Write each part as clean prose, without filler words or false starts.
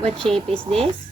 What shape is this?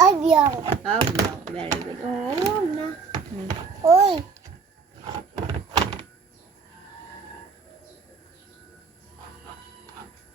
Oblong. Oblong. Very good. Oh, na. Uy.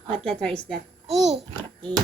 What letter is that? E. E.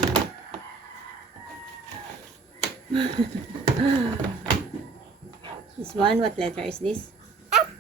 This one, what letter is this? F.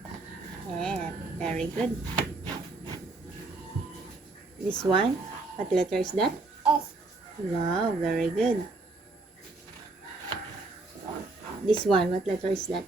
F. Very good. This one, what letter is that? S. Wow, very good. This one, what letter is that?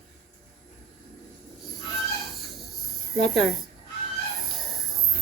Letter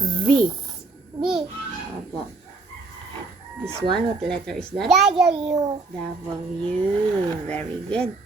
V. B. Opo. This one, what letter is that? W. W. Very good.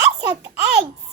S like eggs.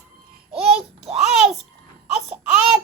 S. S egg.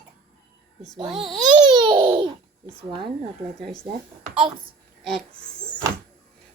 This one. E. This one, what letter is that? X. X.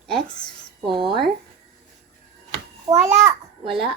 X for Wala. wala.